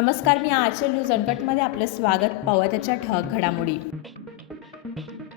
नमस्कार, मी आचल न्यूज अनकटमध्ये आपलं स्वागत. पाहूया त्याच्या ठळक घडामोडी.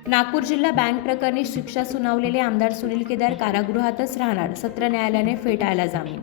नागपूर जिल्हा बँक प्रकरणी शिक्षा सुनावलेले आमदार सुनील केदार कारागृहातच राहणार, सत्र न्यायालयाने फेटाळला जामीन.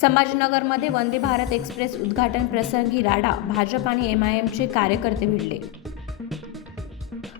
संभाजीनगरमध्ये वंदे भारत एक्सप्रेस उद्घाटन प्रसंगी राडा, भाजप आणि MIMचे कार्यकर्ते भिडले.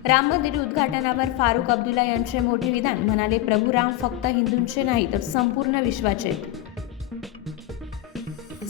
राम मंदिर उद्घाटनावर फारुख अब्दुल्ला यांचे मोठे विधान, म्हणाले प्रभू राम फक्त हिंदूंचे नाही तर संपूर्ण विश्वाचे.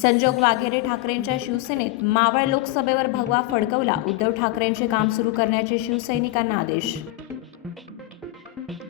संजोग वाघेरे ठाकरेंच्या शिवसेनेत, मावळ लोकसभेवर भगवा फडकवला, उद्धव ठाकरेंचे काम सुरू करण्याचे शिवसैनिकांना आदेश.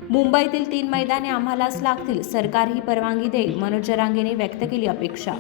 मुंबईतील 3 मैदाने आम्हालाच लागतील, सरकार ही परवानगी देईल, मनोज जरांगेने व्यक्त केली अपेक्षा.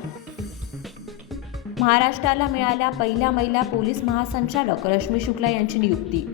महाराष्ट्राला मिळाल्या पहिल्या महिला पोलीस महासंचालक, रश्मी शुक्ला यांची नियुक्ती.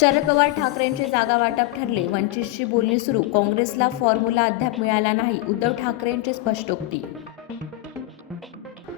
शरद पवार ठाकरेंचे जागा वाटप ठरले, वंचितची बोलणी सुरू, काँग्रेसला फॉर्म्युला अद्याप मिळाला नाही, उद्धव ठाकरेंचे स्पष्टोक्ती.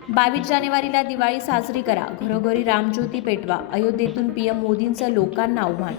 22 जानेवारीला दिवाळी साजरी करा, घरोघरी रामज्योती पेटवा, अयोध्येतून PM मोदींचं लोकांना आव्हान.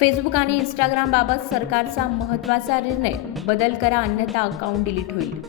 फेसबुक आणि इंस्टाग्राम बाबत सरकारचा महत्त्वाचा निर्णय, बदल करा अन्यथा अकाउंट डिलीट होईल.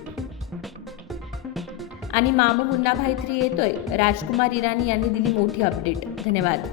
आणि मामू मुन्ना भाई 3 येतोय, राजकुमार इराणी यांनी दिली मोठी अपडेट. धन्यवाद.